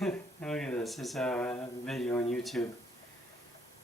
Look at this. It's a video on YouTube.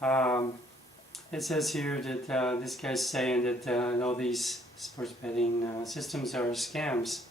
Um, it says here that this guy's saying that all these sports betting systems are scams.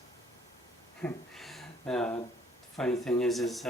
The funny thing is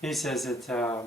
he says that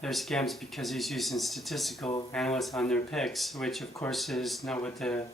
they're scams because he's using statistical analysts on their picks, which of course is not what the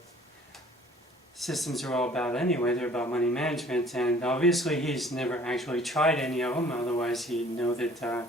systems are all about anyway. They're about money management, and obviously he's never actually tried any of them, otherwise he'd know that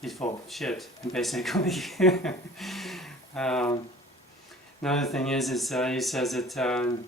he's full of shit, basically. Another thing is he says that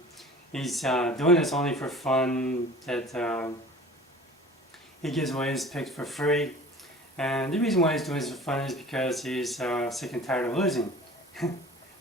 he's doing this only for fun, that he gives away his picks for free, and the reason why he's doing this for fun is because he's sick and tired of losing.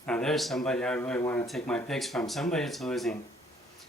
Now there's somebody I really want to take my picks from, somebody that's losing.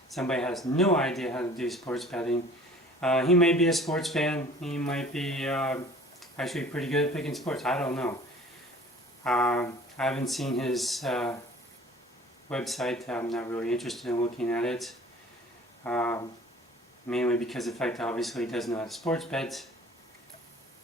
Somebody has no idea how to do sports betting. He may be a sports fan, he might be actually pretty good at picking sports, I don't know. I haven't seen his website, I'm not really interested in looking at it. Mainly because of the fact that obviously he doesn't know how to sports bet.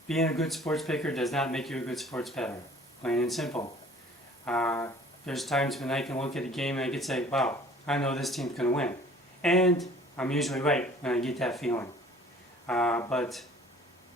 Being a good sports picker does not make you a good sports bettor, plain and simple. There's times when I can look at a game and I can say, wow, I know this team's going to win. And I'm usually right when I get that feeling. But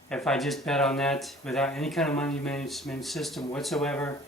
if I just bet on that without any kind of money management system whatsoever,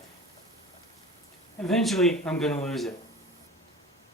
eventually I'm going to lose it.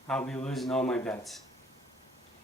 I'll be losing all my bets.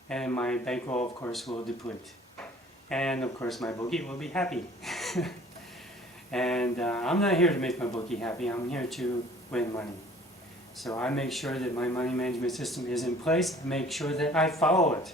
And my bankroll, of course, will deplete. And of course my bookie will be happy. And I'm not here to make my bookie happy, I'm here to win money. So I make sure that my money management system is in place, I make sure that I follow it.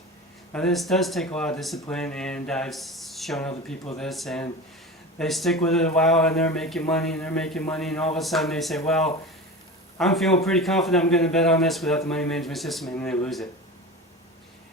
Now this does take a lot of discipline, and I've shown other people this, and they stick with it a while and they're making money and they're making money, and all of a sudden they say, well, I'm feeling pretty confident I'm going to bet on this without the money management system, and they lose it.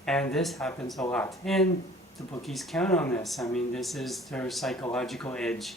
And this happens a lot, and the bookies count on this. I mean, this is their psychological edge.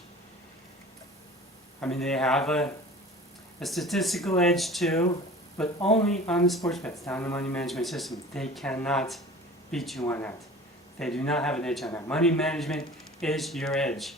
I mean, they have a statistical edge too, but only on the sports bets, not on the money management system. They cannot beat you on that. They do not have an edge on that. Money management is your edge.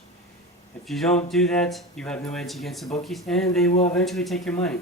If you don't do that, you have no edge against the bookies, and they will eventually take your money.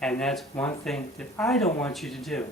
And that's one thing that I don't want you to do.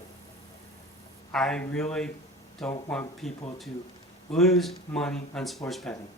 I really don't want people to lose money on sports betting.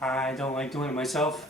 I don't like doing it myself.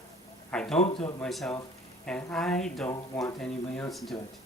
I don't do it myself, and I don't want anybody else to do it.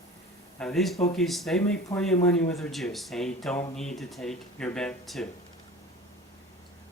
Now these bookies, they make plenty of money with their juice. They don't need to take your bet too.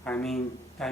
I mean, I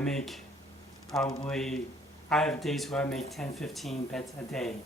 have days where I make 10, 15 bets a day,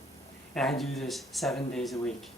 and I do this 7 days a week.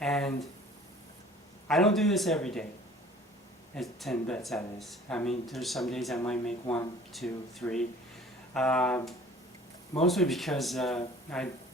And I don't do this every day. It's 10 bets, that is. I mean, there's some days I might make 1, 2, 3. Mostly because I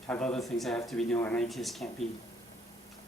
have other things I have to be doing. I just can't be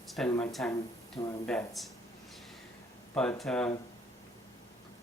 spending my time doing bets. But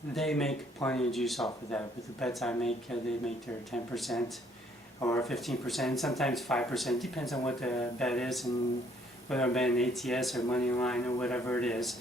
they make plenty of juice off of that. With the bets I make, they make their 10% or 15%, sometimes 5%. Depends on what the bet is and whether I'm betting ATS or money line or whatever it is.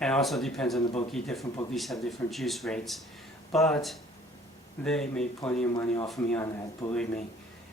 And also depends on the bookie. Different bookies have different juice rates. But they make plenty of money off of me on that, believe me.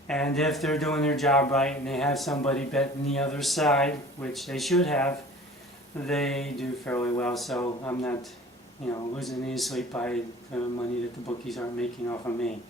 And if they're doing their job right and they have somebody betting the other side, which they should have, they do fairly well. So I'm not, losing any sleep by the money that the bookies aren't making off of me.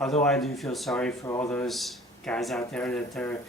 Although I do feel sorry for all those guys out there that they're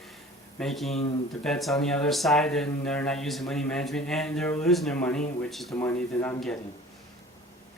making the bets on the other side and they're not using money management and they're losing their money, which is the money that I'm getting.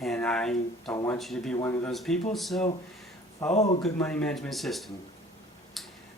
And I don't want you to be one of those people, so follow a good money management system.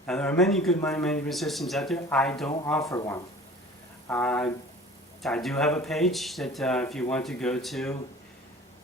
Now there are many good money management systems out there. I don't offer one. I do have a page that if you want to go to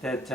that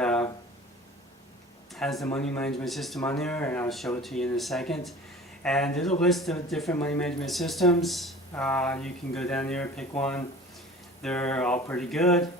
has the money management system on there, and I'll show it to you in a second. And there's a list of different money management systems. You can go down there, pick one. They're all pretty good.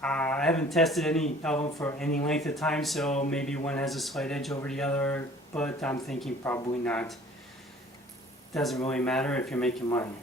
I haven't tested any of them for any length of time, so maybe one has a slight edge over the other, but I'm thinking probably not. Doesn't really matter if you're making money.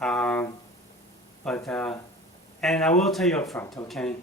But And I will tell you up front, okay,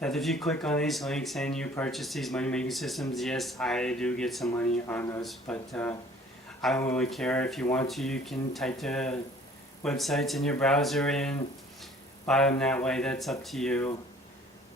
that if you click on these links and you purchase these money making systems, yes, I do get some money on those, but I don't really care. If you want to, you can type the websites in your browser and buy them that way. That's up to you.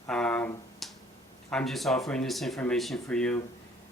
I'm just offering this information for you.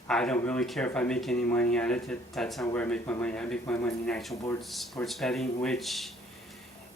I don't really care if I make any money at it. That's not where I make my money. I make my money in actual sports betting, which,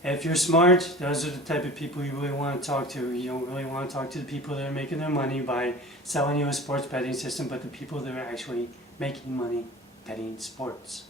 if you're smart, those are the type of people you really want to talk to. You don't really want to talk to the people that are making their money by selling you a sports betting system, but the people that are actually making money betting sports.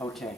Okay.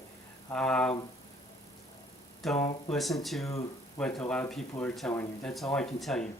Don't listen to what a lot of people are telling you. That's all I can tell you.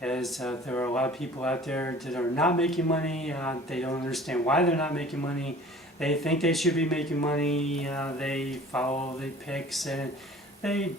Is there are a lot of people out there that are not making money. They don't understand why they're not making money. They think they should be making money. They follow the picks and they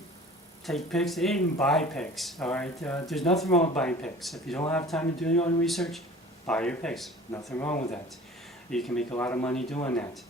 take picks. They even buy picks. All right. There's nothing wrong with buying picks. If you don't have time to do your own research, buy your picks. Nothing wrong with that. You can make a lot of money doing that.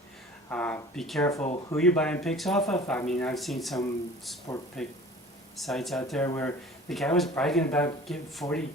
Be careful who you're buying picks off of. I mean, I've seen some sport pick sites out there where the guy was bragging about getting 46%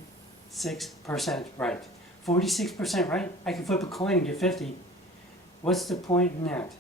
right. 46% right? I can flip a coin and get 50. What's the point in that?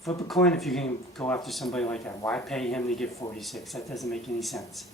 Flip a coin if you can go after somebody like that. Why pay him to get 46? That doesn't make any sense.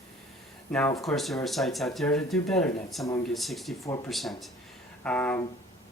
Now, of course, there are sites out there that do better than that. Some of them get 64%.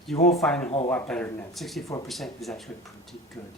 You won't find a whole lot better than that. 64% is actually pretty good.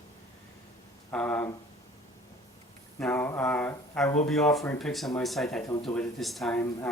Now, I will be offering picks on my site. I don't do it at this time.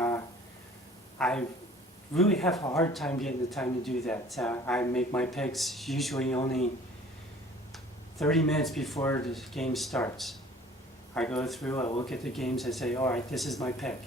I really have a hard time getting the time to do that. I make my picks usually only 30 minutes before the game starts. I go through, I look at the games, I say, all right, this is my pick.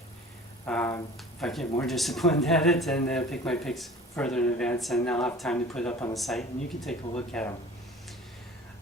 If I get more disciplined at it, then I'll pick my picks further in advance, and I'll have time to put it up on the site, and you can take a look at them.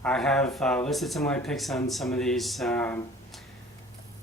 I have listed some of my picks on some of these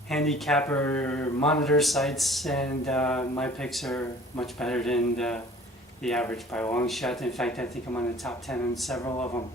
handicapper monitor sites, and my picks are much better than the average by a long shot. In fact, I think I'm on the top 10 on several of them,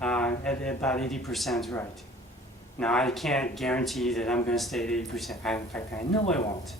at about 80% right. Now, I can't guarantee that I'm going to stay at 80%. In fact, I know I won't.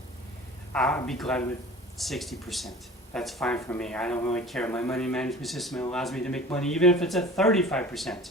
I'll be glad with 60%. That's fine for me. I don't really care. My money management system allows me to make money even if it's at 35%.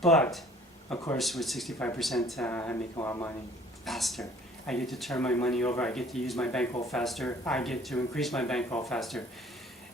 But, of course, with 65%, I make a lot of money faster. I get to turn my money over. I get to use my bankroll faster. I get to increase my bankroll faster.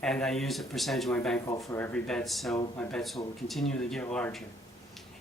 And I use a percentage of my bankroll for every bet, so my bets will continue to get larger.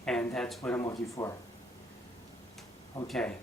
And that's what I'm looking for. Okay.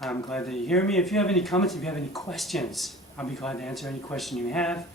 I'm glad that you hear me. If you have any comments, if you have any questions, I'll be glad to answer any question you have.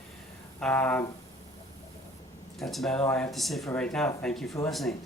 That's about all I have to say for right now. Thank you for listening.